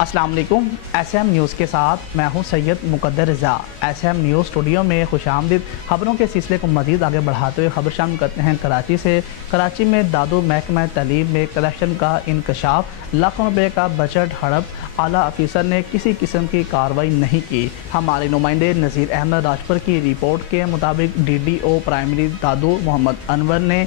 अस्सलाम वालेकुम। SM news के साथ मैं हूं सैयद मुकद्दर रज़ा। SM न्यूज़ स्टूडियो में खुशामदीद। खबरों के सिलसिले को मज़ीद आगे बढ़ाते हुए खबर शामिल करते हैं कराची से। कराची में दादू महकमा तालीम में करप्शन का इंकशाफ, लाखों रुपए का बजट हड़प, आला अफीसर ने किसी किस्म की कार्रवाई नहीं की। हमारे नुमाइंदे नज़ीर अहमद राजपुर की रिपोर्ट के मुताबिक DDO प्राइमरी दादू मोहम्मद अनवर ने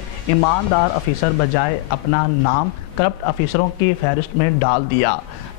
ईमानदार अफीसर बजाय अपना नाम करप्ट अफीसरों की फहरिस्त में डाल दिया।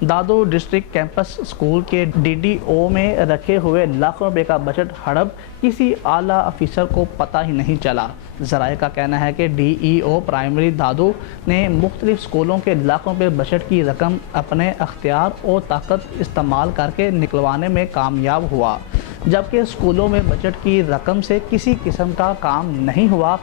दादू डिस्ट्रिक्ट कैंपस स्कूल के DDO में रखे हुए लाखों रुपए का बजट हड़प किसी आला अफीसर को पता ही नहीं चला। ज़राए का कहना है कि DEO प्राइमरी दादू ने मुख्तलिफ स्कूलों के लाखों रुपए बजट की रकम अपने अख्तियार और ताकत इस्तेमाल करके निकलवाने में कामयाब हुआ, जबकि स्कूलों में बजट की रकम से किसी किस्म का काम नहीं हुआ।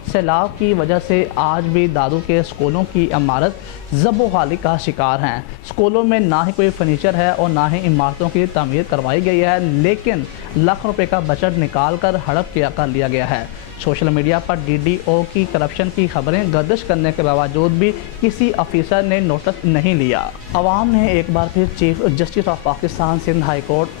सैलाब की वजह से आज भी दादू के स्कूलों की इमारत ज़बो-खाली का शिकार हैं। स्कूलों में ना ही कोई फर्नीचर है और ना ही इमारतों की तामीर करवाई गई है, लेकिन लाखों रुपए का बजट निकाल कर हड़प कर लिया गया है। सोशल मीडिया पर DDO की करप्शन की खबरें गर्दिश करने के बावजूद भी किसी अफीसर ने नोटिस नहीं लिया। अवाम ने एक बार फिर chief justice of Pakistan, Sindh high court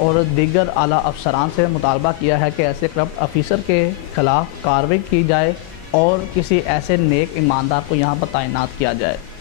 और दीगर आला अफसरान से मुतालबा किया है कि ऐसे करप्ट अफीसर के खिलाफ कार्रवाई की जाए और किसी ऐसे नेक ईमानदार को यहाँ पर तैनात किया जाए।